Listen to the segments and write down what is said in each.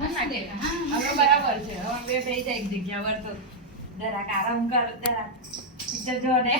હવે બરાબર છે. હવે બે થઈ જાય એક જગ્યા પર તો જરાક આરામ કર, જરાક પિક્ચર જો ને.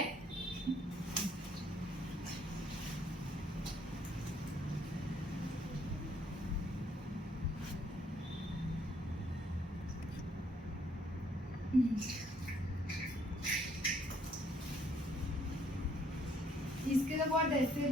इसके तो बहुत ऐसे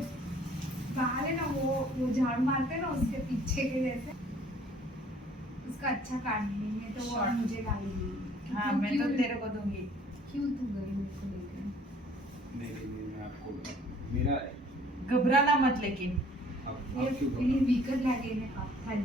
बाल है ना, वो झाड़ू मारते हैं ना उसके पीछे के जैसे, उसका अच्छा काटने में तो वो Short. मुझे गाली हाँ, मैं तो तेरे को दूंगी. क्यों तू गई मेरे को लेकर? मैं आपको मेरा घबराना मत लेकिन. अब क्यों ये वीकर लगे ने अपन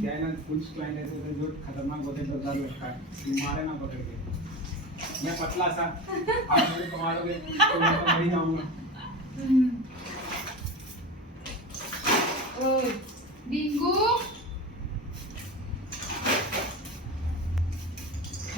क्या है ना, कुछ क्लाइंट ऐसे होते हैं जो खतरनाक होते हैं, डर लगता है कि मारे ना पकड़ के. मैं पतला सा, आप मुझे मारोगे तो मैं तो मर जाऊंगा. ओए बिंगू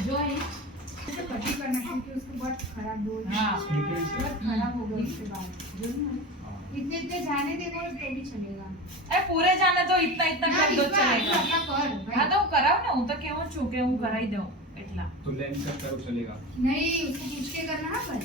जो है तो पट्टी करना क्योंकि उसको बहुत खराब डोज हाँ. बहुत खराब हो गया उसके बाद. इतने इतने जाने दे वो तो भी चलेगा. अरे पूरे जाने तो इतना इतना कर दो चलेगा. इतना कर हाँ तो હું કરાવ ને, હું તો કેવું છું કે હું કરાવી દઉં એટલા. तो लेंथ कट करो चलेगा. नहीं उसको पूछ के करना ना, पर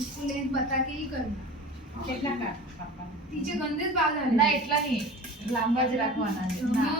उसको लेंथ बता के ही करना. કેટલા કાપવા? नीचे गंदे बाल है ના એટલા નહીં, લાંબા જ રાખવાના છે. ના.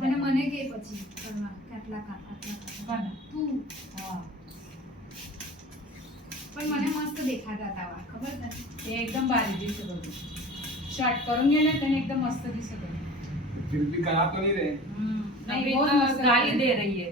મને મને કે પછી કરવા કેટલા આટલા કોને? તું હા. પણ મને મસ્ત દેખાતા હતા વાળ, ખબર છે? તે એકદમ બારી दिसत होती. शॉर्ट करून गेले त्याने एकदम मस्त दिसत होती. फिर भी करा तो नहीं रहे. नहीं अभी वो तो तो मस्त गाली है. दे रही है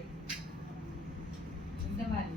एकदम बारी.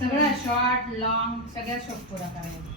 सगळा शॉर्ट लॉन्ग सगळ्या शॉर्ट पूरा करायचा.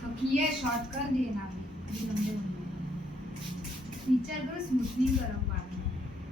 तो किए शॉर्ट कर दिए ना अभी लंबे लंबे विचार करो स्मूथनिंग करो वाળ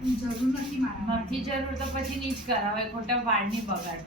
में જરૂર નથી મારા નથી જરૂર તો પછી નીચ કરાવે, ખોટા વાળની બગાડ.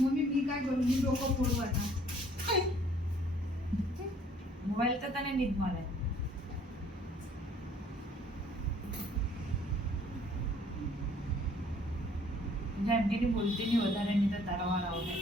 મમ્મી બી काय करू, मी डोकं फोडू आता. મોબાઈલ તો તને નહીં જ મળે. જેમ કે બોલતી નહીં વધારે, નહીં તો તારા વાળા આવડે.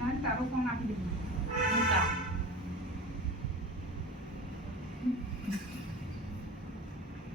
હા તારો ફોન આપી દે. હું કામ?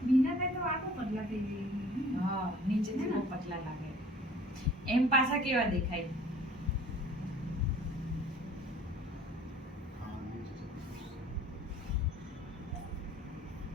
बिना काय तो वाળ પતલા થઈ ગઈ. હા, નીચેથી બહુ પતલા લાગે. એમ પાછા કેવા દેખાય?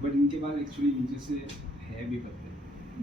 बट इनके बाल एक्चुअली नीचे से है भी पतले,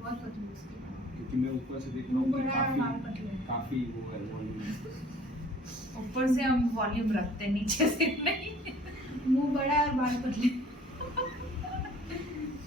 बहुत पतली उसकी वाળ. क्योंकि मैं ऊपर से देख रहा मुंह हूँ कि बड़ा और बाल पतले. काफी वो है वॉल्यूम. ऊपर से हम वॉल्यूम रखते हैं, नीचे से नहीं. मुंह बड़ा और बाल पतले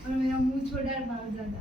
और मेरा मुंह छोटा और बाल ज्यादा.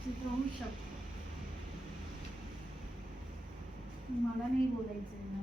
असे तर होऊ शकतो. मला नाही बोलायचंय ना.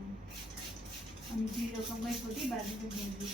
आणि ती रक्कम काही होती बाजूच्या घरी.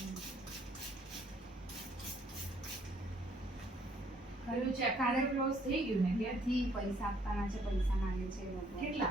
ખરું છે, કાલે ક્લોઝ થઈ ગયું ને કે થી પૈસા આપવાના છે, પૈસા માંગે છે એ લોકો. કેટલા?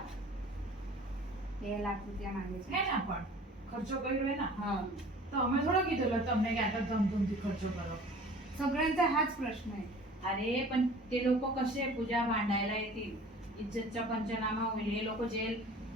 2 લાખ રૂપિયા માંગે હે છે. ના પણ ખર્ચો કર્યો હે ના. હા તો અમે થોડો કીધું તમને કે આટલા ધમધમથી ખર્ચો કરો. सगळ्यांचा हाच प्रश्न आहे. अरे पण ते लोक कसे पूजा मांडायला येतील, इज्जतचा पंचनामा होईल, हे लोक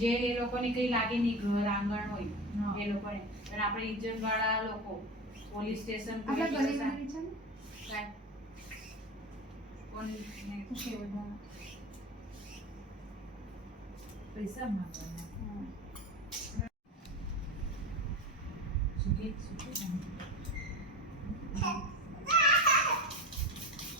जे हे लोકોને કઈ લાગે નહીં, ઘર આંગણ હોય એ લોકોને, પણ આપણે ઇજ્જત વાળા લોકો પોલીસ સ્ટેશન आपल्या गणेशला विचार ना. काय कोण नाही, तू शेवटा. पैसा मागवायला. हां. सुखी सुखी सांग.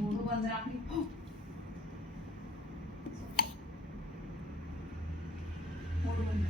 मोठं बंद राखली. मोठं बंद.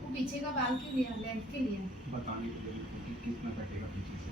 वो पीछे का बाल के लिए, लेंथ के लिए. बताने के लिए कि कितना कटेगा पीछे से.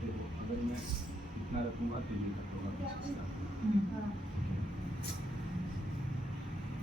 देखो अगर मैं इतना रखूंगा तो ये कटोगा पीछे से.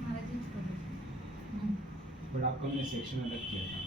मारा चीज कर. बट बट आपका मैंने सेक्शन अलग किया था।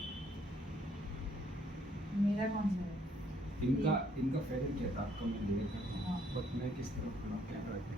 मेरा कौन सा है? इनका फेदर किया था, आपका मैं ले था। हाँ। बट मैं किस तरफ खड़ा कैमरा पे।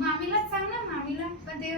मामीलाच सांग ना, मामीला पण ते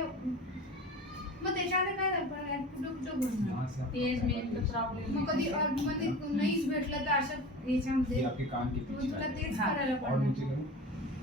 मग त्याच्यामध्ये काय दडपण आहे? कुठं कुठं बोलणार? यहाँ से आपका तेज पहला मेन फेस। प्रॉब्लेम मग कधी मध्ये नाहीच भेटलं तर अशा ये ह्याच्यामध्ये आपके कान के मग पीछे तुला है। तेच हाँ, करायला और नीचे पडणार. करो,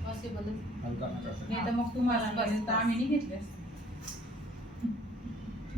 पॉसिबल हल्का हल्का सा। नाही तर मग तुम्हाला बस, गेलं तर आम्ही नाही घेतले असते.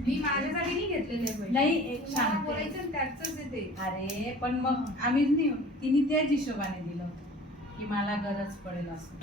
मी माझ्यासाठी नाही घेतलेले पैसे. नाही, एक तुम्हाला सांगते. बोलायचं ना, त्याचंच आहे ते. अरे पण मग आम्हीच नाही, तिने त्याच हिशोबाने दिलं होतं की मला गरज पडेल असं.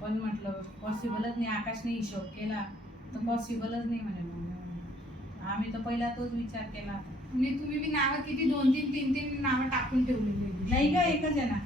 पण म्हटलं पॉसिबलच नाही, आकाशने हिशोब केला तर पॉसिबलच नाही म्हणे. मग आम्ही तर पहिला तोच विचार केला होता. आणि तुम्ही बी नावं किती 2-3, 3-3 नावं टाकून ठेवलेली आहेत. नाही का, एकच आहे ना,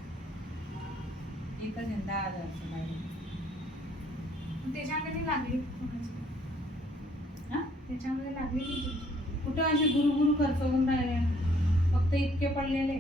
एकच आहे 10,000 बाहेर. मग त्याच्यामध्ये नाही लागली कोणाची? हा? त्याच्यामध्ये लागली की तुमची? कुठं असे गुरु खर्च होऊन राहिले, फक्त इतके पडलेले.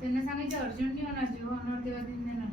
त्यांना सांगायचं अर्जंट नाही होणार, जेव्हा होणार तेव्हा देऊन देणार.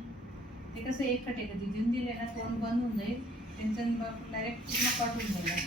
ते कसं एक खटे कधी देऊन दिले ना, तोंड बंद होऊन जाईल त्यांचं, डायरेक्ट पूर्ण कट होऊन जाईल.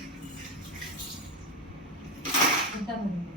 मुद्दा भरून जाईल.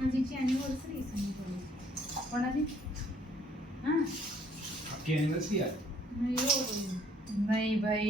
माझीची अॅनिव्हर्सरी सांगितलं. कोणाची? हां आपकी एनिवर्सरी है? नाही हो, नहीं भाई,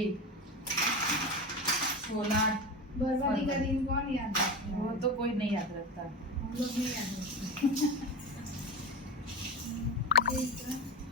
16 बर्बादी का दिन कौन याद रखता है? वो तो कोई नहीं याद रखता. हम लोग नहीं याद रखते.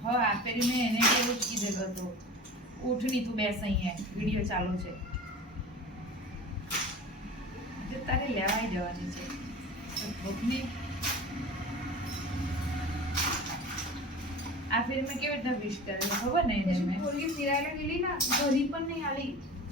हो આપેલી મેં એને કેવું જ કીધેલું હતું, ઉઠની તું બેસ અહીંયા, વિડીયો ચાલુ છે. જે તારે લેવાઈ જવાની છે તો ભૂખની. આ ફિલ્મ કેવી રીતના વિશ કરેલું ખબર નહીં ને त्याची મેં. पोरगी फिरायला गेली ना, घरी पण नाही आली.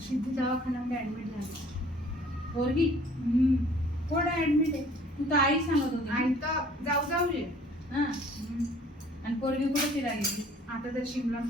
सिद्धी दवाखान्यामध्ये ऍडमिट झाली. पोरगी कोण ऍडमिट आहे? तू तर आई सांगत होती. आई तर जाऊ जाऊ जे. हां, आणि पोरगी कुठे फिरायला गेली? आता तर शिमला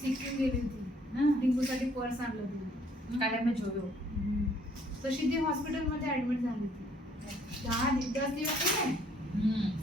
सिक्कीम गेली होती. हां, डिंगूसाठी पर्स आणलं तिने. કાલે મેં જોયું. तशी ती हॉस्पिटलमध्ये ऍडमिट झाली होती. 10 दिवस नाही,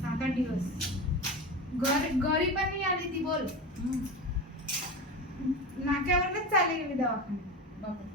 7-8 दिवस. घरी पण नाही आली ती, बोल. नाक्यावरच चालली गेली दवाखान्यात. बापरे.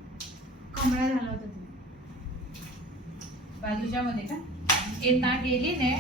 कमळा झाला होता ती. બાજુજા मध्ये का? એ ના ગયેલી ને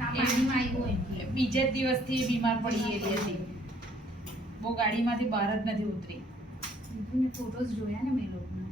મારી માઈ હોય. બીજા જ દિવસથી એ બીમાર પડી ગયેલી હતી. બહુ ગાડીમાંથી બહાર જ નથી ઉતરી. મેં ફોટોઝ જોયા ને મેં લોકોના.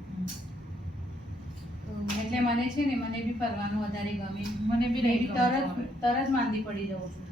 એટલે મને છે ને, મને બી ફરવાનું વધારે ગમે. મને બી મેં નહીં બી ગમતું. તરત માંદી પડી જાઉં છું.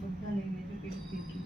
બધા લઈને જો પેલું ફેંકી.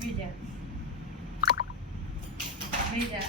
બીજા બીજા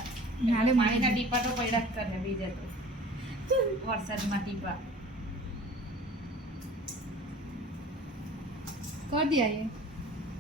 નાલે પાણીના ટીપા તો પડ્યા જ કરે. બીજા તો વરસાદમાં ટીપા. कर दिया ये.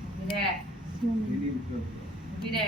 ઊભી રહે, दीदी रुको। ઊભી રહે.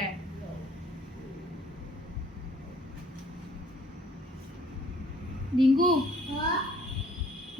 डिंगू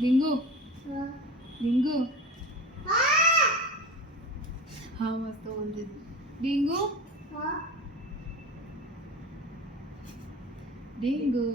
डिंगू डिंगू हाँ मस्त बोलते थे. डिंगू डिंगू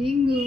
डिंगू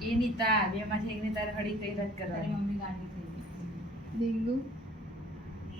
એ નીતા બેમાંથી એકની તારે હળી કઈ રદ તારી કરવાની. મમ્મી ગાંડી થઈ ગઈ. डिंगू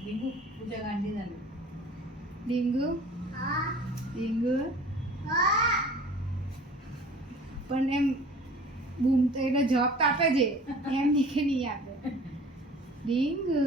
દીકુ, પૂજા ગાંડી झाली. डिंगू डिंगू પણ એમ બૂમ તો એટલે જવાબ તો આપે છે, એમ નહીં કે નહીં આપે. ડિંગુ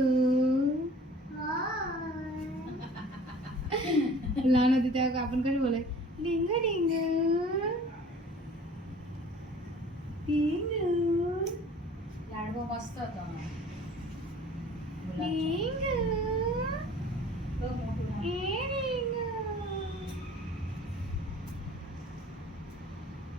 લહાન હતી ત્યારે आपण कधी बोलाय डिंगू डिंगू डिंगू लाडवा मस्त होता. डिंगू तो मोठं झालं. ए डिंगू.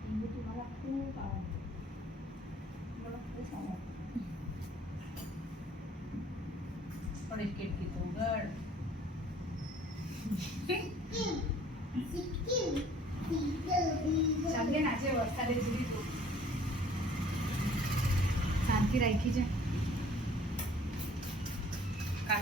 लिंबू तुम्हाला खूप आवडतं. मला खूप आवडतं. पण एक किटकी तो उघड. ચાલે નાચે વરસાદે જીવી તું શાંતિ રાખી છે.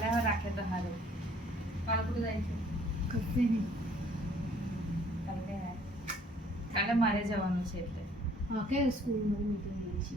काले राखे तो हारो काल कुठे जायचं કશે નહીં કાલે કઈ હાર? કાલે મારે જવાનું છે એટલે હા કે સ્કૂલમાં મીટિંગ લઈ છે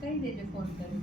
કઈ દેજો ફોન કરી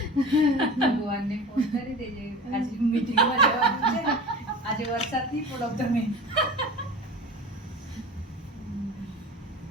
ભગવાનને ફોન કરી દેજે આજે મીટિંગમાં જવાનું છે ને. આજે વરસાદ નહીં પડો તમે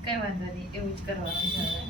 કઈ વાંધો નહીં એવું જ કરવાનું છે હવે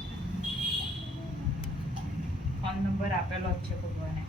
ફોન નંબર આપેલો જ છે ભગવાને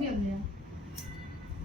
કેમ લે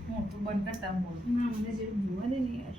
હું તું બંધ કરતા બોલ ના મને જે જોવા દે ને યાર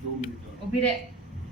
2 मिनट और ઊભી રહે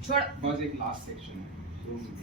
છોડ बस एक लास्ट सेक्शन है 2 मिनट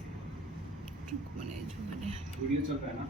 મને જોવા દે वीडियो चल रहा है ना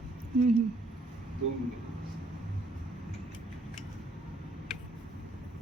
2 मिनट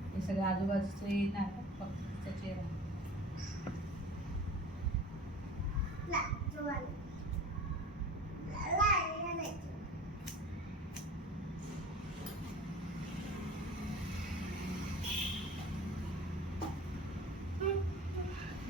हे सगळं आजूबाजूचे ना फक्त त्याचे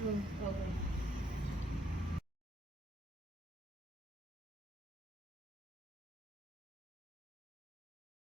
ઓકે